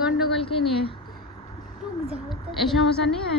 গন্ডগোল কি নিয়ে? এই সমস্যা নিয়ে?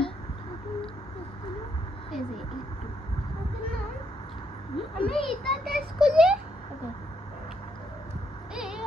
আমি এটা টেস্ট করি। ওকে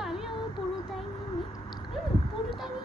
আমি পুরোটাই নিই। পুরোটা নিই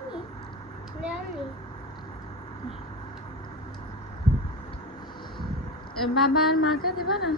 বাবা আর মাকে দিবা না?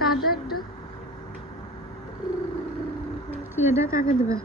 কাঁদো একটু। এটা কাকে দেবে?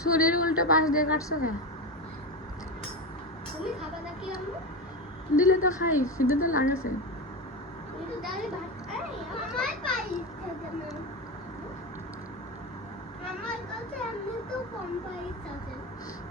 ছুরির উল্টো পাশ দিয়ে কাটছো কে? দিলে তো খাই, খিদে তো লাগাছে।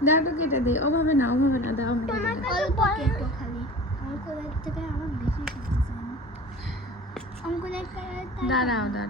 দাও তো কেটে দে। ওভাবে না দাও না। দাঁড়াও না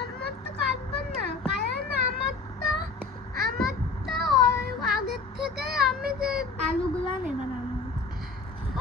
আমার তো কাটবেন না, কারণ আমার তো আগের থেকে আমি যে আলুগুলা নেব না।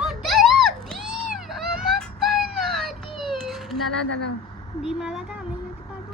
ও দাঁড়াও, ডিম আমার তাই না, ডিম দাঁড়াও ডিম আলাদা আমি নিতে পারবো।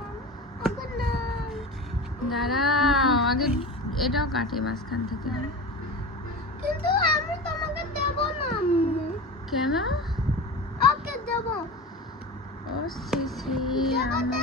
আগে না দাঁড়াও, আগে এটাও কাটে মাঝখান থেকে। কিন্তু আমি তোমাকে দেব না আম্মু। কেন? ওকে দেব। ও সিসি, আমাকে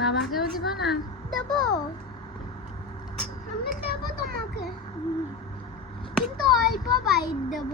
বাবাকেও দিবা না? দেব, আমি দেব তোমাকে, কিন্তু অল্প বাইট দেব,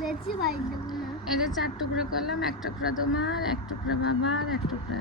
বেশি বাইট দেব না। এটা 4 টুকরো করলাম, 1 টুকরা তোমার, 1 টুকরা বাবার, 1 টুকরা।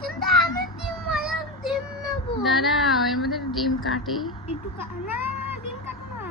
কিন্তু আমি ডিম নেব। দাঁড়াও, এর মধ্যে ডিম কাটি। একটু না, ডিম কাটো না।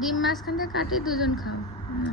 ডিম মাঝখান থেকে কাটি, দুজন খাও। না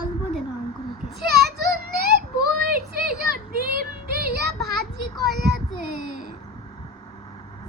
অল্প দেব অঙ্কনকে। সেজন্যই বলছি যে ডিম দিয়ে ভাজি করেছে,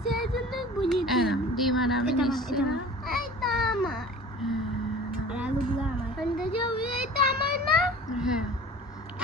সেজন্যই বুঝিয়েছি। ডিম আর আমি নিচ্ছি না। এইটা আমার, আর আলুগুলো আমার। এটা আমার না? হ্যাঁ,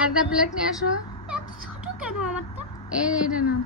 একটা প্লেট নিয়ে আসো। এত ছোট কেন আমারটা? এটা নাও।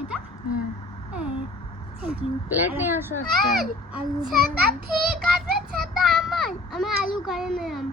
এটা? হ্যাঁ, থ্যাংক ইউ। প্লেট নিয়ে আসো একটা। আলু সেটা ঠিক আছে, সেটা আমার। আমি আলু করে নিলাম।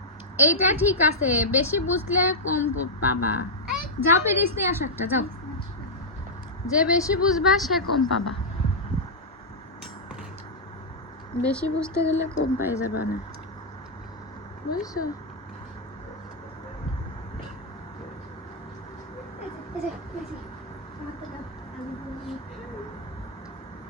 এইটা ঠিক আছে, বেশি বুঝলে কম পাবা। যাও পেরিস নিয়ে আসো একটা, যাও। যে বেশি বুঝবা সে কম পাবা, বেশি বুঝতে গেলে কম পাই যাবা না, বুঝছো?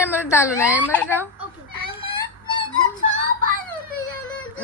এর মধ্যে ডালো না, এর মধ্যে দাও।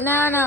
না না,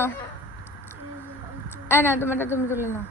না তোমারটা তুমি তুলে নাও।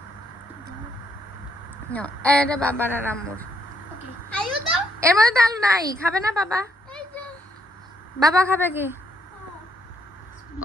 এটা বাবার আর আম্মুর। এর মধ্যে ডাল নাই, খাবে না বাবা? বাবা খাবে কি?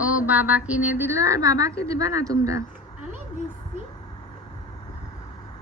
ও বাবা কিনে দিল, আর বাবাকে দিবা না তোমরা?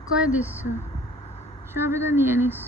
কয় দিচ্ছ? সবই তো নিয়ে নিচ্ছ।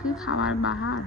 কি খাবার বাহার।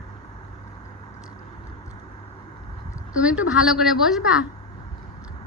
তুমি একটু ভালো করে বসবা,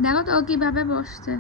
দেখো তো ও কিভাবে বসছে।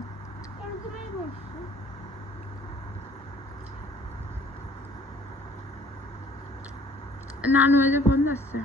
নানু এই যে ফোন যাচ্ছে।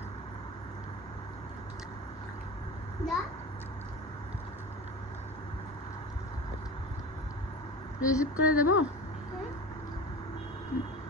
রিসিভ করে দেবো?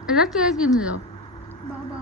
এটা কে কিনলো? বাবা।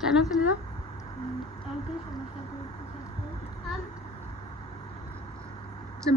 কেন কিনলো?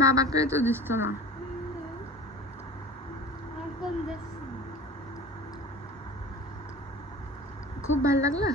বাবাকে তো দিচ্ছ না। খুব ভালো লাগলো।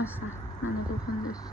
আচ্ছা, নানুকে ফোন দিচ্ছি।